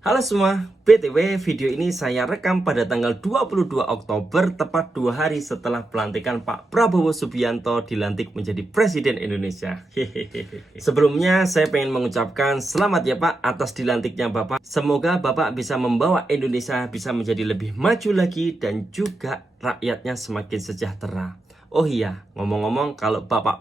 Halo semua, BTW video ini saya rekam pada tanggal 22 Oktober tepat 2 hari setelah pelantikan Pak Prabowo Subianto dilantik menjadi Presiden Indonesia. Hehehe. Sebelumnya saya pengen mengucapkan selamat ya Pak atas dilantiknya Bapak. Semoga Bapak bisa membawa Indonesia bisa menjadi lebih maju lagi dan juga rakyatnya semakin sejahtera. Oh iya, ngomong-ngomong kalau Bapak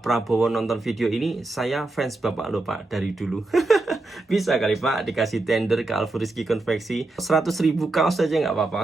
Prabowo nonton video ini, saya fans Bapak loh Pak dari dulu. Bisa kali Pak dikasih tender ke Alfurizki Konveksi 100.000 kaos aja nggak apa-apa.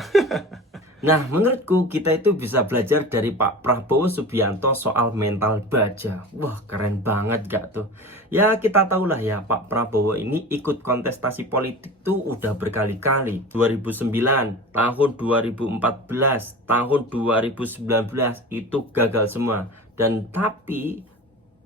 Nah, menurutku kita itu bisa belajar dari Pak Prabowo Subianto soal mental baja. Wah, keren banget gak tuh? Ya, kita tahulah ya, Pak Prabowo ini ikut kontestasi politik tuh udah berkali-kali. 2009, tahun 2014, tahun 2019 itu gagal semua. Dan tapi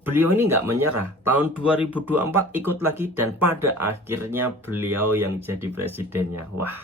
beliau ini nggak menyerah. Tahun 2024 ikut lagi dan pada akhirnya beliau yang jadi presidennya. Wah,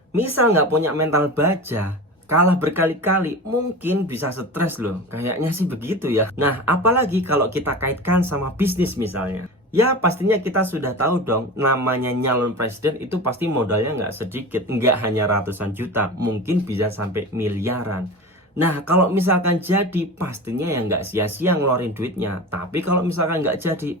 misal nggak punya mental baja, kalah berkali-kali, mungkin bisa stres loh. Kayaknya sih begitu ya. Nah, apalagi kalau kita kaitkan sama bisnis misalnya. Ya pastinya kita sudah tahu dong, namanya nyalon presiden itu pasti modalnya nggak sedikit. Nggak hanya ratusan juta, mungkin bisa sampai miliaran. Nah, kalau misalkan jadi, pastinya ya nggak sia-sia ngeluarin duitnya. Tapi kalau misalkan nggak jadi,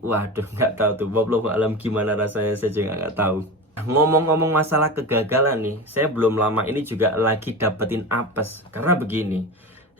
waduh nggak tahu tuh. Wallahu alam gimana rasanya saya juga nggak tahu. Ngomong-ngomong masalah kegagalan nih, saya belum lama ini juga lagi dapetin apes. Karena begini,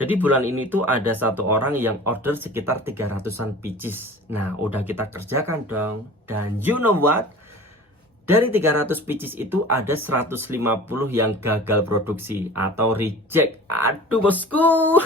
jadi bulan ini tuh ada satu orang yang order sekitar 300-an pieces. Nah, udah kita kerjakan dong. Dan you know what? Dari 300 pieces itu ada 150 yang gagal produksi atau reject. Aduh bosku.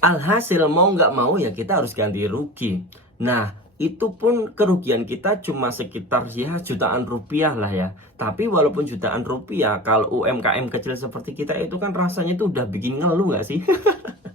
Alhasil mau nggak mau ya kita harus ganti rugi. Nah, itu pun kerugian kita cuma sekitar ya jutaan rupiah lah ya. Tapi walaupun jutaan rupiah, kalau UMKM kecil seperti kita itu kan rasanya tuh udah bikin ngeluh nggak sih?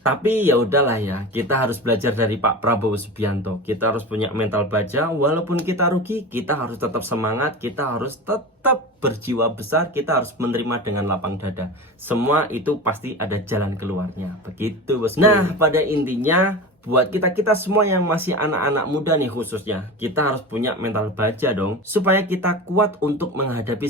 Tapi ya udahlah ya, kita harus belajar dari Pak Prabowo Subianto. Kita harus punya mental baja, walaupun kita rugi, kita harus tetap semangat, kita harus tetap berjiwa besar, kita harus menerima dengan lapang dada. Semua itu pasti ada jalan keluarnya. Begitu, bosku. Nah, pada intinya buat kita-kita semua yang masih anak-anak muda nih khususnya, kita harus punya mental baja dong, supaya kita kuat untuk menghadapi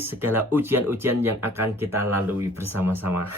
segala ujian-ujian yang akan kita lalui bersama-sama.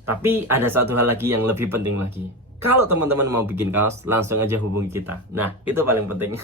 Tapi ada satu hal lagi yang lebih penting lagi. Kalau teman-teman mau bikin kaos, langsung aja hubungi kita. Nah, itu paling penting.